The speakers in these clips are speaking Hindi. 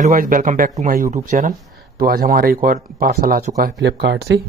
Hello guys, welcome back to my YouTube channel. तो आज हमारा एक और पार्सल आ चुका है फ्लिपकार्ट से,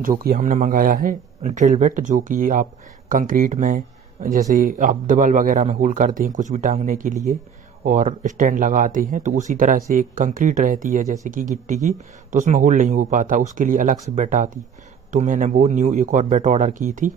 जो कि हमने मंगाया है ड्रिल बिट, जो कि आप कंक्रीट में, जैसे आप दीवार वगैरह में होल करते हैं कुछ भी टांगने के लिए और स्टैंड लगाते हैं, तो उसी तरह से एक कंक्रीट रहती है जैसे कि गिट्टी की, तो उसमें होल नहीं हो पाता, उसके लिए अलग से बेट आती। तो मैंने वो न्यू एक और बेट ऑर्डर की थी,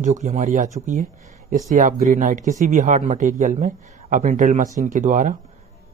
जो कि हमारी आ चुकी है। इससे आप ग्रेनाइट किसी भी हार्ड मटेरियल में अपनी ड्रिल मशीन के द्वारा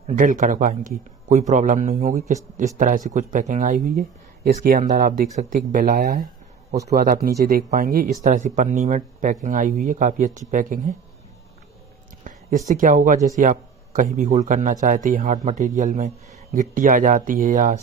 ड्रिल कर पाएंगी, कोई प्रॉब्लम नहीं होगी। किस इस तरह से कुछ पैकिंग आई हुई है। इसके अंदर आप देख सकते हैं एक बेल आया है। उसके बाद आप नीचे देख पाएंगे इस तरह से पन्नी में पैकिंग आई हुई है, काफ़ी अच्छी पैकिंग है। इससे क्या होगा, जैसे आप कहीं भी होल करना चाहते हैं हार्ड मटेरियल में, गिट्टी आ जाती है या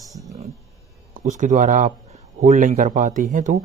उसके द्वारा आप होल नहीं कर पाते हैं, तो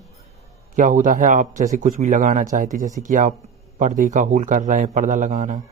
क्या होता है, आप जैसे कुछ भी लगाना चाहते हैं, जैसे कि आप पर्दे का होल कर रहे हैं, पर्दा लगाना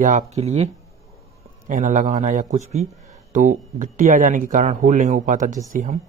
या आपके लिए ऐना लगाना या कुछ भी, तो गिट्टी आ जाने के कारण होल नहीं हो पाता, जिससे हम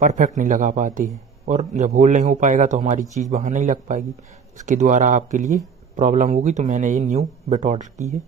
परफेक्ट नहीं लगा पाते हैं। और जब होल नहीं हो पाएगा तो हमारी चीज़ वहाँ नहीं लग पाएगी, इसके द्वारा आपके लिए प्रॉब्लम होगी। तो मैंने ये न्यू बिट ऑर्डर की है।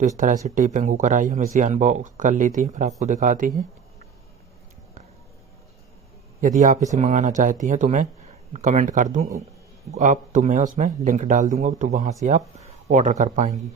तो इस तरह से टेपिंग होकर आई, हम इसे अनबॉक्स कर लेते हैं, फिर आपको दिखाते हैं। यदि आप इसे मंगाना चाहती हैं तो मैं कमेंट कर दूँ आप, तो मैं उसमें लिंक डाल दूँगा, तो वहाँ से आप ऑर्डर कर पाएंगी।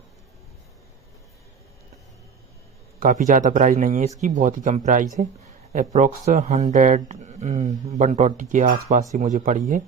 काफ़ी ज़्यादा प्राइस नहीं है इसकी, बहुत ही कम प्राइस है। अप्रोक्स 120 के आसपास से मुझे पड़ी है।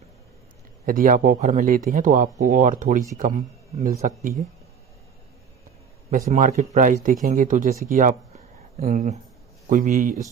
यदि आप ऑफ़र में लेते हैं तो आपको और थोड़ी सी कम मिल सकती है। वैसे मार्केट प्राइस देखेंगे तो जैसे कि आप कोई भी,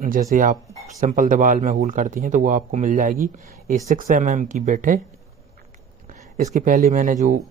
जैसे आप सिंपल दीवार में होल करती हैं तो वो आपको मिल जाएगी। ये 6 mm की बेट है। इसके पहले मैंने जो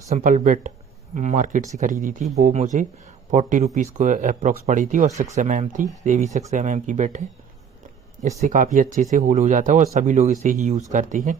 सिंपल बेट मार्केट से खरीदी थी वो मुझे 40 रुपीज़ को अप्रोक्स पड़ी थी और 6 mm थी। ये भी 6 mm की बेट है। इससे काफ़ी अच्छे से होल हो जाता है और सभी लोग इसे ही यूज़ करते हैं।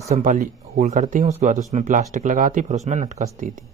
सिंपल होल करते हैं, उसके बाद उसमें प्लास्टिक लगाते, फिर उसमें नट कस देती।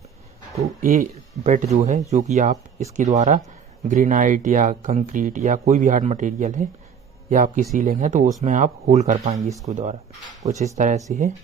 तो ये बेट जो है, जो कि आप इसके द्वारा ग्रेनाइट या कंक्रीट या कोई भी हार्ड मटेरियल है या आपकी सीलिंग है, तो उसमें आप होल कर पाएंगे इसके द्वारा। कुछ इस तरह से है,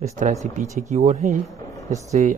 इस तरह से पीछे की ओर है, जिससे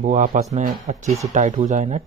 वो आपस में अच्छे से टाइट हो जाए। नट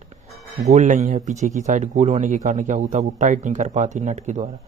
गोल नहीं है, पीछे की साइड गोल होने के कारण क्या होता है, वो टाइट नहीं कर पाती नट के द्वारा।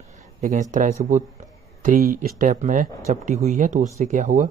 लेकिन इस तरह से वो 3 स्टेप में चपटी हुई है, तो उससे क्या हुआ,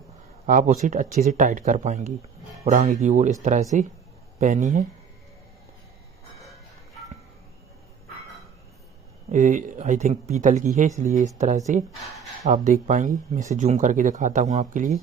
आप उसे अच्छे से टाइट कर पाएंगी। और आगे की ओर इस तरह से पहनी है। ये आई थिंक पीतल की है, इसलिए इस तरह से आप देख पाएंगी। मैं इसे जूम करके दिखाता हूँ आपके लिए।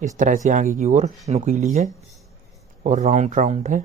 इस तरह से आगे की ओर नुकीली है और राउंड राउंड है।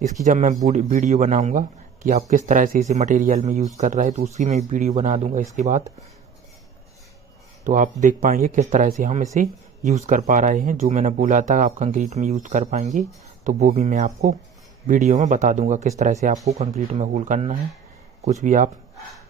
इसकी जब मैं वीडियो बनाऊंगा कि आप किस तरह से इसे मटेरियल में यूज़ कर रहे हैं, तो उसी में वीडियो बना दूंगा इसके बाद, तो आप देख पाएंगे किस तरह से हम इसे यूज़ कर पा रहे हैं। जो मैंने बोला था आप कंक्रीट में यूज़ कर पाएंगे, तो वो भी मैं आपको वीडियो में बता दूंगा किस तरह से आपको कंक्रीट में होल करना है। कुछ भी आप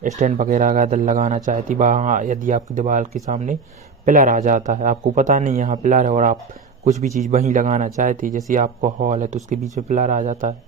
स्टैंड वगैरह अगर लगाना चाहती, वहाँ यदि आपकी दीवार के सामने पिलर आ जाता है, आपको पता नहीं यहाँ पिलर है, और आप कुछ भी चीज़ वहीं लगाना चाहती, जैसे आपको हॉल है तो उसके बीच में पिलर आ जाता है,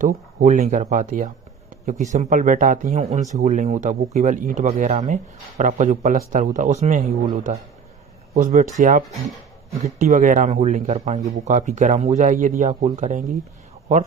तो होल नहीं कर पाती आप। क्योंकि सिंपल बेट आती हैं उनसे होल नहीं होता, वो केवल ईंट वगैरह में और आपका जो पलस्तर होता है उसमें ही होल होता है। उस बेट से आप गिट्टी वगैरह में होल नहीं कर पाएंगे, वो काफ़ी गर्म हो जाएगी यदि आप होल करेंगी, और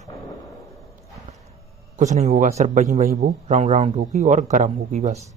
कुछ नहीं होगा, सिर्फ वहीं वहीं वो राउंड राउंड होगी और गर्म होगी बस।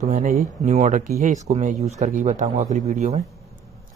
तो मैंने ये न्यू ऑर्डर की है, इसको मैं यूज़ करके ही बताऊँगा अगली वीडियो में।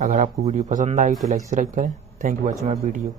अगर आपको वीडियो पसंद आई तो लाइक सब्सक्राइब करें। Thank you watching my video.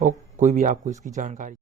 और कोई भी आपको इसकी जानकारी